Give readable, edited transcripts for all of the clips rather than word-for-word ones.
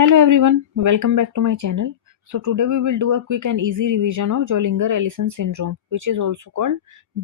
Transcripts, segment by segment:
Hello everyone, welcome back to my channel. So today we will do a quick and easy revision of Zollinger Ellison Syndrome, which is also called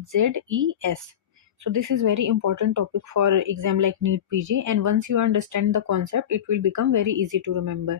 ZES. So this is very important topic for exam like NEET PG, and once you understand the concept it will become very easy to remember.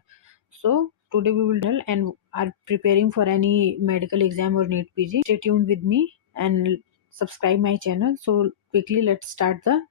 So today we will tell and are preparing for any medical exam or NEET PG. Stay tuned with me and subscribe my channel. So quickly let's start the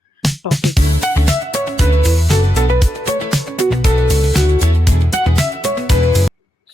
topic.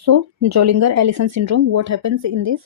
So, Zollinger Ellison syndrome, what happens in this?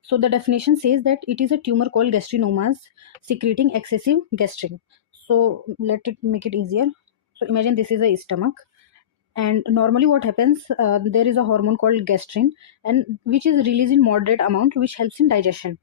So, the definition says that it is a tumor called gastrinomas secreting excessive gastrin. So, let it make it easier. So, imagine this is a stomach, and normally what happens, there is a hormone called gastrin, and which is released in moderate amount, which helps in digestion.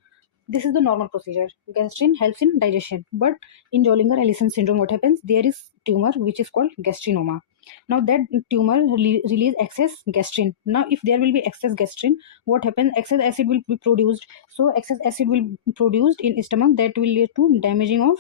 This is the normal procedure. Gastrin helps in digestion, but in Zollinger Ellison syndrome, what happens? There is tumor which is called gastrinoma. Now that tumor release excess gastrin. Now if there will be excess gastrin, what happens? Excess acid will be produced. So excess acid will be produced in stomach, that will lead to damaging of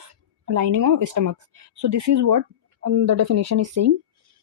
lining of stomach. So this is what the definition is saying.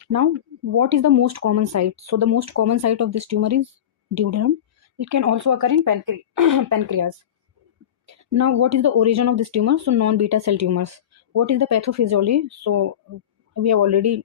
Now what is the most common site? So the most common site of this tumor is duodenum. It can also occur in pancreas. Now, what is the origin of this tumor? So, non-beta cell tumors. What is the pathophysiology? So, we have already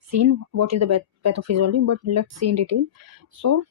seen what is the pathophysiology, but let's see in detail. So,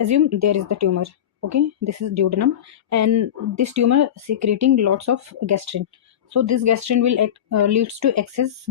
assume there is the tumor. Okay, this is duodenum, and this tumor secreting lots of gastrin. So, this gastrin will leads to excess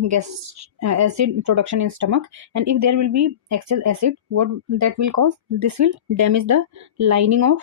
acid production in stomach, and if there will be excess acid, what that will cause? This will damage the lining of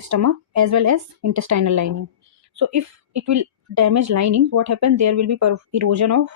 stomach as well as intestinal lining. So if it will damage lining, what happens? There will be erosion of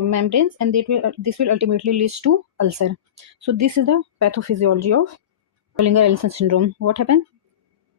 membranes, and this will ultimately lead to ulcer. So this is the pathophysiology of Zollinger Ellison syndrome. What happens?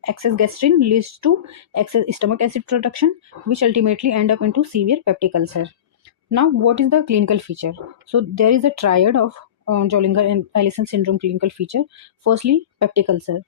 Excess gastrin leads to excess stomach acid production, which ultimately end up into severe peptic ulcer. Now, what is the clinical feature? So there is a triad of Zollinger and Ellison syndrome clinical feature. Firstly, peptic ulcer.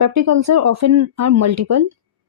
Peptic ulcer often are multiple,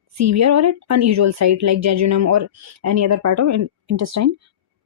severe or at unusual site like jejunum or any other part of intestine.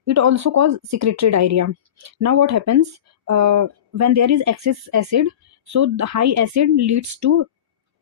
It also causes secretory diarrhea. Now what happens when there is excess acid? So the high acid leads to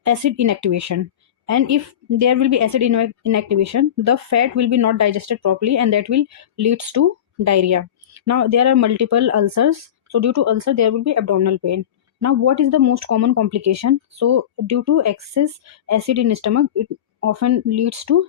acid inactivation, and if there will be acid inactivation, the fat will be not digested properly, and that will leads to diarrhea. Now there are multiple ulcers, so due to ulcer there will be abdominal pain. Now what is the most common complication? So due to excess acid in stomach, it often leads to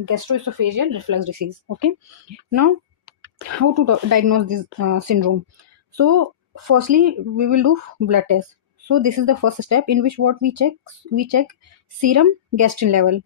gastroesophageal reflux disease. Okay, now how to diagnose this syndrome? So firstly we will do blood test. So this is the first step in which what we check serum gastrin level.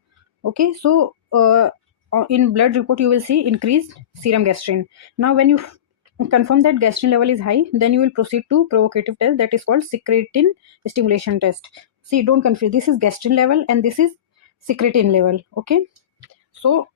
Okay, so in blood report you will see increased serum gastrin. Now when you confirm that gastrin level is high, then you will proceed to provocative test, that is called secretin stimulation test. See, don't confuse, this is gastrin level and this is secretin level. Okay, so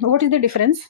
what is the difference?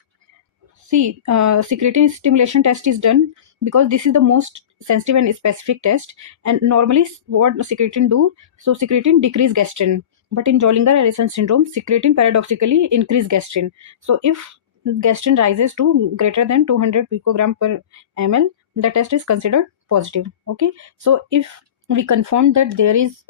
See, secretin stimulation test is done because this is the most sensitive and specific test. And normally, what secretin do? So secretin decrease gastrin, but in Zollinger Ellison syndrome, secretin paradoxically increase gastrin. So if gastrin rises to greater than 200 picogram per ml, the test is considered positive. Okay, so if we confirm that there is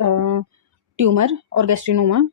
tumor or gastrinoma,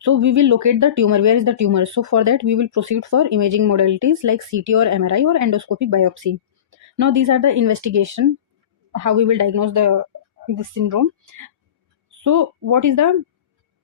so we will locate the tumor. Where is the tumor? So for that we will proceed for imaging modalities like CT or MRI or endoscopic biopsy. Now these are the investigation how we will diagnose this syndrome. So what is the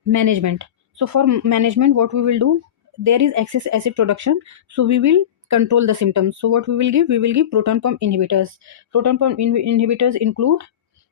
management? So for management, what we will do, there is excess acid production, so we will control the symptoms. So what we will give? We will give proton pump inhibitors. Proton pump inhibitors include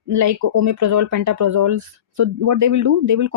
like omeprazole, pantoprazoles. So what they will do, they will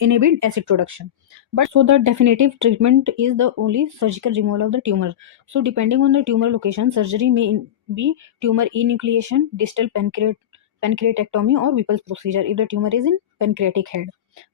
inhibit acid production. But so the definitive treatment is the only surgical removal of the tumor. So depending on the tumor location, surgery may be tumor enucleation, distal pancreatectomy, or Whipple's procedure if the tumor is in pancreatic head.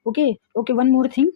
Okay, one more thing.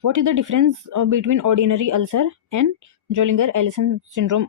What is the difference between ordinary ulcer and Zollinger Ellison syndrome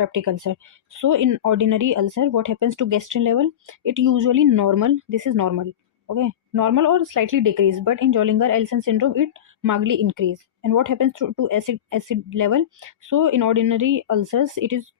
peptic ulcer? So in ordinary ulcer, what happens to gastrin level? It usually normal. This is normal. Okay, normal or slightly decrease. But in Zollinger Ellison syndrome, it markedly increase. And what happens to acid level? So in ordinary ulcers, it is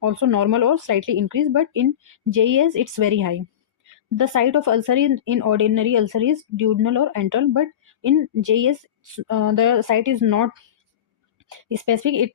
also normal or slightly increased, but in JES it's very high. The site of ulcer in ordinary ulcer is duodenal or antral, but in JES the site is not specific.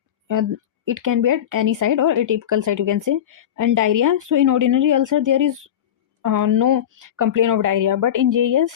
It can be at any site or atypical site, you can say. And diarrhea, so in ordinary ulcer there is no complaint of diarrhea, but in JES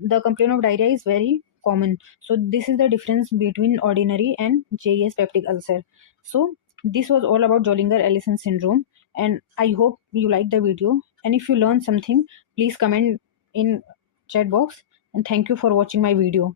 the complaint of diarrhea is very common. So this is the difference between ordinary and JES peptic ulcer. So this was all about Zollinger Ellison syndrome, and I hope you like the video, and if you learned something, please comment in chat box, and thank you for watching my video.